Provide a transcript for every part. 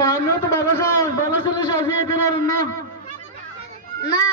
মানো তো ভালো ছেলে সাজিয়ে দিলার নাম না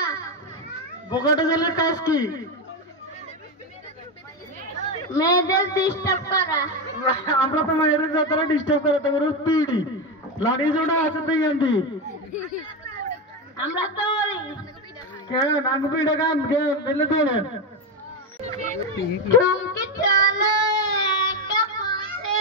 বোকাটা ছেলের কাজ কি? মেয়েদের ডিস্টার্ব করা। আমরা তো মায়ের যাত্রা ডিস্টার্ব করে তোমার পিড়ি লাড়ি জোড়া আছে তুই গান্ধী আমরা তো কেন নাঙ্গু পিড়ে গান কে দিলে তোলে চমকে চলো একটা পথে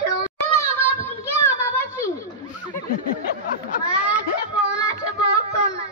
শুনকে বাবা চিনি আছে বোন আছে বলতো না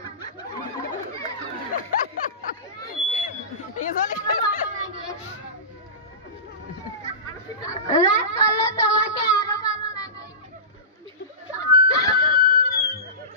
রাত করলে তোমাকে আরো ভালো লাগে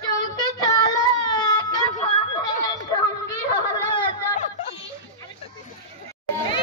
চমকে চলো একটা পথে সঙ্গী হলো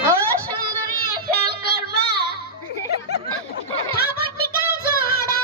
ও সুন্দরী খেল করবা খাবার টিকাল জোড়া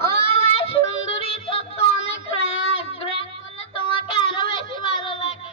ও আমার সুন্দরী তো অনেক রাগ করলে তোমাকে আরো বেশি ভালো লাগে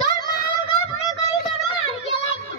তোর মা গপরে কই তোর হারিয়ে লাগে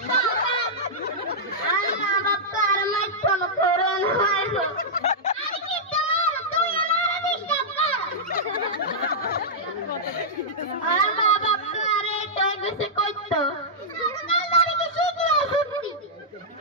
আর মা বাপ তো আর মাইতো না করন হইলো আরে কি তোমার তুই আমারে ডিস্টার্ব কর আর মা বাপ তো আরে তাই গেছে কইতো কাল ধরে কি শিখি আসুতি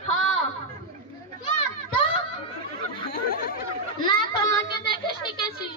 হ্যাঁ তো না তোমাকে দেখে শিখেছি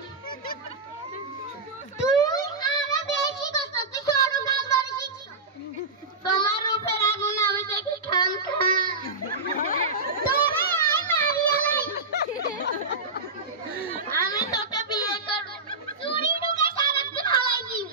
তুই আরে বেশি কষ্ট তুই সরু কাল ধরে শিখি তোমার রূপের আগুন আমি দেখি খান খান তোরে আই মারিয়া নাই আমি তোকে বিয়ে করব চুরি ঢুকে সারাদিন হালাই দিই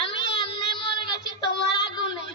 আমি এমনি মরে গেছি তোমার আগুনে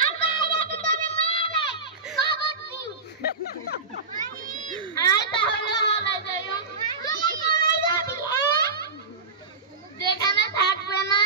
আর বাইরে তো তোরে মারে খবর দিই আয় তাহলে হালাই যাইও তুই কোথায় যাবি হ্যাঁ যেখানে থাকবে না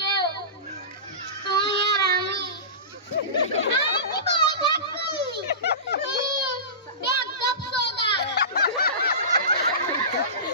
কেউ তুমি আর আমি আরে কি বলে থাকবি ব্যাকআপ সোদা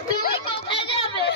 তুমি কোথায় যাবে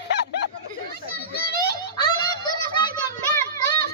সুন্দরী অনেক দূরে যাইতে ব্যাকআপ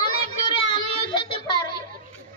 অনেক দূরে আমিও যেতে পারি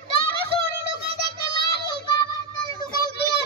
তারে চুরি ঢুকে দেখতে মারি বাবা তারে ঢুকাই দিয়ে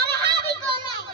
আরে হাবি কোনায়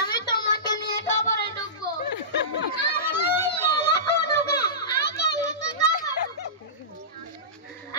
আমি তোমাকে নিয়ে কবরে ঢুকবো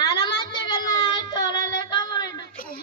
আর আমার জায়গা নাই তোরালে কবরে ঢুকবি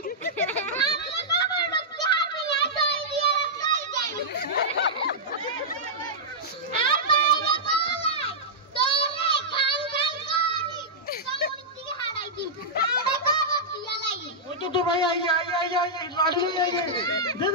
তো ভাই আই লাড়ি আই দে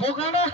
বোকাটা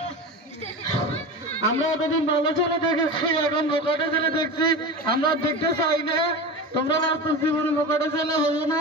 আমরা এতদিন ভালো ছেলে দেখেছি এখন বোকাটা ছেলে দেখছি আমরা দেখতে চাই না তোমরা বাস্তব জীবনে বোকাটা ছেলে হবে না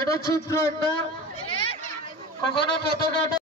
এটা চিত্র একটা কখনো পতাকা